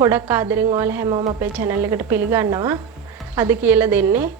ගොඩක් ආදරෙන් ඔයාලා හැමෝම අපේ channel එකට පිළිගන්නවා. අද කියලා දෙන්නේ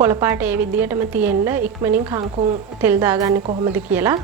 කොළපාට ඒ විදියටම තියෙන්න ඉක්මනින් කංකුන් තෙල් දාගන්නේ කොහොමද කියලා.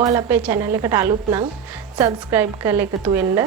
ඔයාලා අපේ channel එකට අලුත් නම් subscribe කරලා එකතු වෙන්න.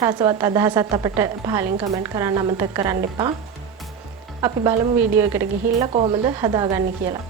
රසවත් අදහසක් අපිට පහලින් comment කරන්න අමතක කරන්න එපා. අපි බලමු වීඩියෝ එකට ගිහිල්ලා කොහොමද හදාගන්නේ කියලා.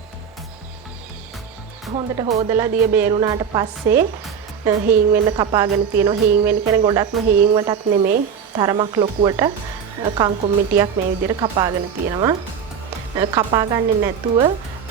හොඳට හොදලා දිය බේරුණාට පස්සේ හීන් වෙන්න කපාගෙන තියෙනවා. හීන් වෙන්න කියන්නේ ගොඩක්ම හීන් වටක් නෙමෙයි. තරමක් ලොකුවට කංකුම් මිටියක් මේ විදිහට කපාගෙන තියෙනවා. කපා ගන්නේ නැතුව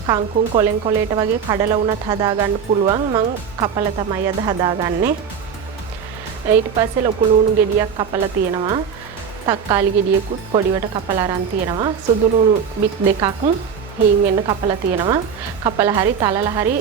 කංකුම් කොලෙන් කොලේට වගේ කඩලා වුණත් හදා ගන්න පුළුවන්. මං කපලා තමයි අද හදාගන්නේ. ඊට පස්සේ ලොකු ලුණු ගෙඩියක් කපලා තියෙනවා. තක්කාලි ගෙඩියකුත් පොඩිවට කපලා අරන් තියෙනවා. සුදු ලුණු බිත් දෙකක් හීන් වෙන්න කපලා තියෙනවා. කපලා හරි තලලා හරි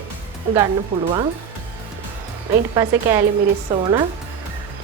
ගන්න පුළුවන්. ඊට පස්සේ කෑලි මිරිස් ඕන,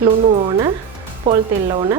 ලුණු ඕන, පොල් තෙල් ඕන.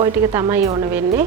ওই ටික තමයි ඕන වෙන්නේ.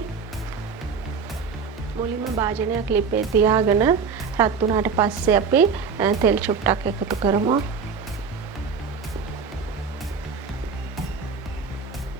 මුලින්ම භාජනයක් ලිපේ තියාගෙන රත් වුණාට පස්සේ අපි තෙල් චුට්ටක් එකතු කරමු.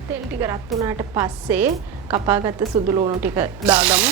තෙල් ටික රත් වුණාට පස්සේ කපාගත්ත සුදු ලුණු ටික දාගමු.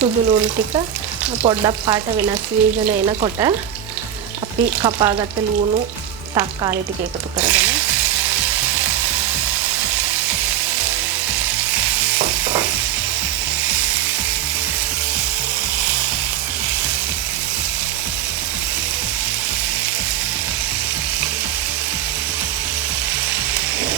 සුදු ලුණු ටික පොඩ්ඩක් පාට වෙනස් වීගෙන එනකොට අපි කපාගත්ත ලුණු තක්කාලි ටික එකතු කරගමු.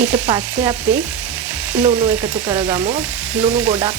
ඊට පස්සේ අපි ලුණු එකතු කරගමු. ලුණු ගොඩක්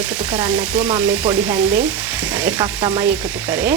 එකතු කරන්නේ නැතුව මම මේ පොඩි හැන්දෙන් එකක් තමයි එකතු කරේ.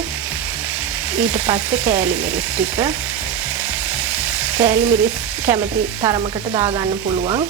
ඊට පස්සේ කෑලි මිරිස් ටික. කෑලි මිරිස් කැමති තරමකට දාගන්න පුළුවන්.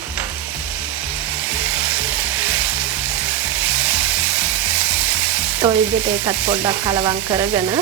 ඔය විදිහට ඒකත් පොඩ්ඩක් කලවම් කරගෙන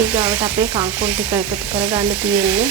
ඊගාවට අපේ කංකුන් ටික එකතු කරගන්න තියෙන්නේ.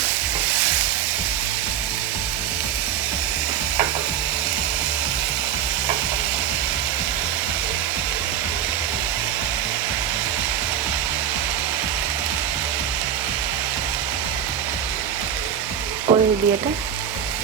ඔය විදිහට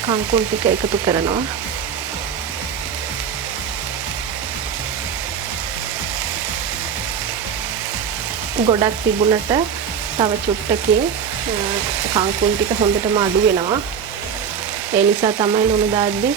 කංකුන් ටික එකතු කරනවා. ගොඩක් තිබුණට තව චුට්ටකින් කංකුන් ටික හොඳටම අඩු වෙනවා. ඒ නිසා තමයි ලුණු දාද්දි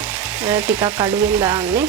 ටිකක් අඩුවෙන් දාන්නේ.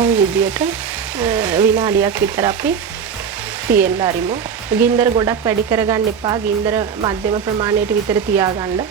ඔය විදියට විනාඩියක් විතර අපි තියෙන්න ආරිමු. ගින්දර ගොඩක් වැඩි කරගන්න එපා. ගින්දර මධ්‍යම ප්‍රමාණයට විතර තියාගන්න.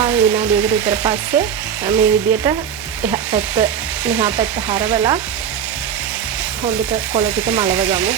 ආයෙ විනාඩියකට විතර පස්සේ මේ විදියට එහා පැත්ත මෙහා පැත්ත හරවලා හොඳට කොළ ටික මලව ගමු.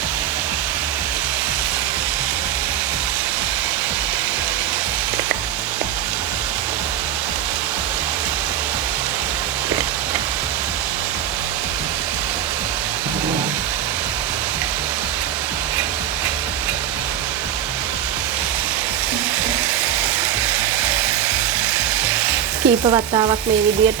කීප වතාවක් මේ විදියට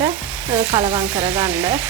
කලවම් කරගන්න.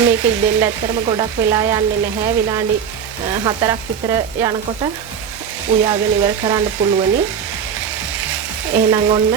මේක ඉදෙන්න ඇත්තටම ගොඩක් වෙලා යන්නේ නැහැ. විනාඩි 4ක් විතර යනකොට උයාගෙන ඉවර කරන්න පුළුවනි. එහෙනම් ඔන්න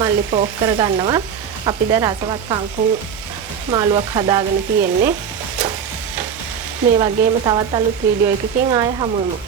මල්ලි පෝක් කරගන්නවා. අපි දැන් රසවත් කංකුන් මාළුවක් හදාගෙන තියෙන්නේ. මේ වගේම තවත් අලුත් වීඩියෝ එකකින් ආයෙ හමු වෙමු.